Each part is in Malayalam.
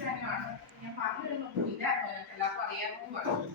സാധനമാണ്. ഞാൻ പറഞ്ഞിരുന്നില്ല, എല്ലാവർക്കും അറിയാമെന്ന് പറഞ്ഞു.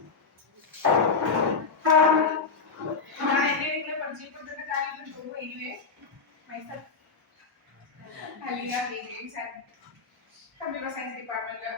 ഞാൻ എന്റെ വീട്ടിലെ പരിചയപ്പെടുത്തുന്ന കാര്യത്തിൽ തോന്നുന്നു. Anyway myself Aliyah Games and Computer Science ഡിപ്പാർട്ട്മെന്റിൽ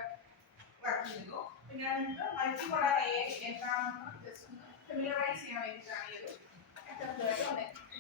വർക്ക് ചെയ്യുന്നു. പിന്നെ ഞാൻ നിങ്ങൾക്ക് മൾട്ടിമോഡൽ AI എന്താണെന്ന് ജസ്റ്റ് ഒന്ന് ഫെമിലറൈസ് ചെയ്യാൻ വേണ്ടിയിട്ടാണ് ഈ ഒരു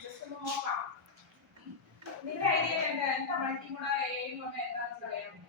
ജസ്റ്റ് ഒന്ന് നോക്കാം. നിങ്ങളുടെ ഐഡിയ എന്താ മൾട്ടിമോഡൽ AI എന്ന് പറഞ്ഞാൽ എന്താണെന്ന് അറിയാമോ?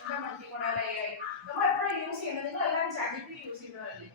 എന്താ മൾട്ടിമോഡൽ AI? നമ്മൾ എപ്പോഴും യൂസ് ചെയ്യുന്നത്, നിങ്ങൾ എല്ലാവരും ChatGPT യൂസ് ചെയ്യുന്നവരല്ലേ?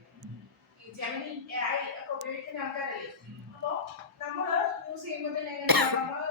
ഈ ജെമിനി AI ഒക്കെ ഉപയോഗിക്കുന്ന ആൾക്കാരല്ലേ? അപ്പോൾ നമ്മൾ യൂസ് ചെയ്യുമ്പോൾ തന്നെ എങ്ങനെയാണ് നമ്മൾ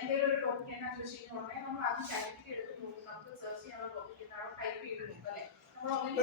എന്തെങ്കിലും ഒരു ടോപ്പിക് എന്നാ ചോദിച്ചു കഴിഞ്ഞാൽ നമ്മൾ ആദ്യം ChatGPT എടുത്ത് നോക്കും. നമുക്ക് സെർച്ച് ചെയ്യാനുള്ള ടോപ്പിക് എന്താണ് ടൈപ്പ് ചെയ്ത് നോക്കും അല്ലേ? നമ്മൾ ഒന്നെങ്കിൽ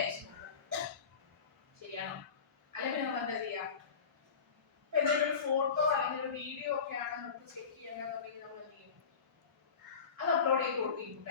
അയച്ചു നോക്കും. ശരിയാണോ? അല്ലെങ്കിൽ നമ്മൾ എന്താ ചെയ്യുക? ഇപ്പൊ എന്തെങ്കിലും ഒരു ഫോട്ടോ അല്ലെങ്കിൽ ഒരു വീഡിയോ ഒക്കെയാണ് നമുക്ക് ചെക്ക് ചെയ്യേണ്ടതെന്നുണ്ടെങ്കിൽ നമ്മൾ എന്ത് ചെയ്യും? അത് അപ്ലോഡ് ചെയ്ത് കൊടുക്കും.